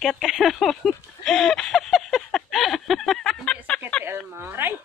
Akyat ka na. Hindi sakit si Elma. Right.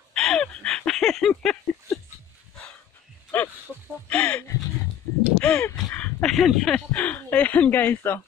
Ayan guys, oh.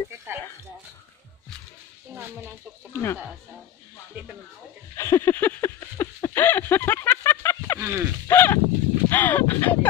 Taas na. Tingnan mo ng tuktok sa taas. Hindi ka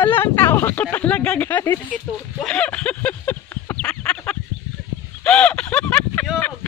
Alam, tawa ko talaga guys. Nakituto. Yog.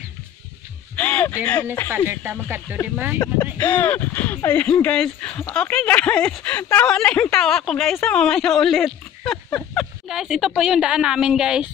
Dinis father tama kadto di man. Ayan guys. Okay guys. Tawa na yung tawa ko guys. Mamaya ulit. Guys, ito po yung daan namin guys.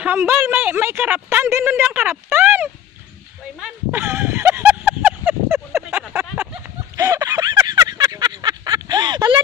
Hambal, may karaptan. Din nun ang karaptan. Hoy man. Ala,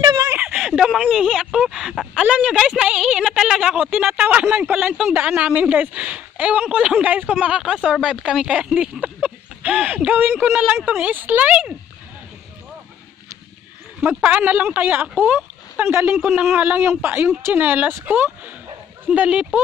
damang ngihi ako. Alam nyo guys, naiihi na talaga ako. Tinatawanan ko lang itong daan namin guys. Ewan ko lang guys kung makakasurvive kami kaya dito. Gawin ko na lang itong slide. Magpaan na lang kaya ako. Tanggalin ko na nga lang yung tsinelas ko. Sandali po.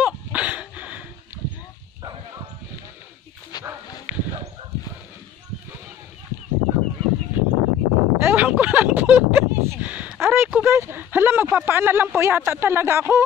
Ewan ko lang po guys. Aray ko guys. Hala, magpapaan na lang po yata talaga ako.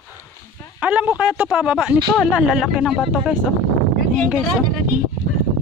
Alam mo kaya to pababa nito. Hala, lalaki ng bato guys. Oh. Ayan guys. Oh.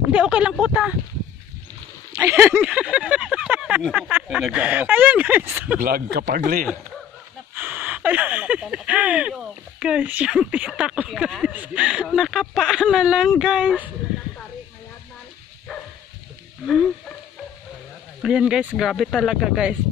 Hindi, okay lang po ta. Ayan. Ayan guys. Vlog kapagli. Guys, yung tita ko guys. Nakapaan na lang guys. Ayan guys, grabe talaga guys.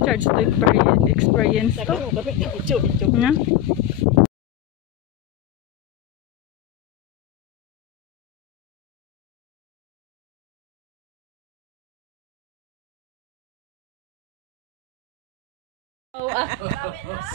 Charge to experience to. Yeah.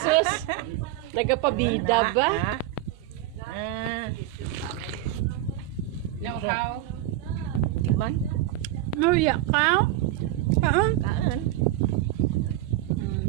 Sus. Nagapabida ba? No how? Man? No, yeah, ka? Kaan? Kaan.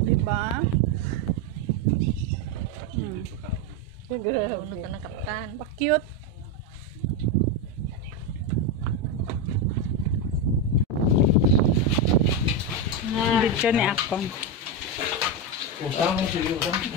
Diba? Grabe. Ano ka ng kaptan? Pa-cute. Video ni ako.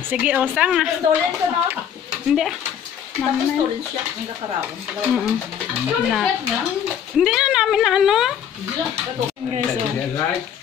Sige, usang ah. Stolen ko no? Hindi. Tapos stolen siya. Ang kakarapon. Hindi na namin na ano. Okay, so,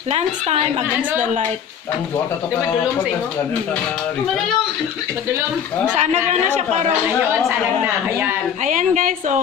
lunch time against the light. Madulong sa imo? Madulong. Madulong. Sana na siya karon. Ayun, salang na. Ayan. Ayan guys, so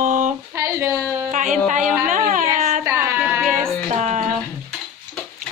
Hello. kain tayong Happy lahat. Fiesta. Happy Fiesta.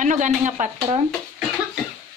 Ano gani nga patron?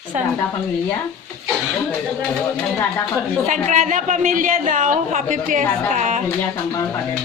Sagrada Pamilya. Sagrada Pamilya. Sagrada Pamilya daw. Happy Fiesta. Pamilya, Sampang Pader,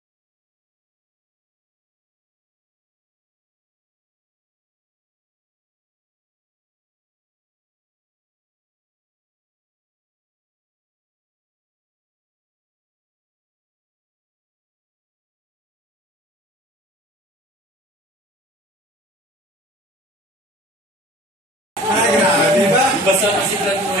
Basa kasi lang mo.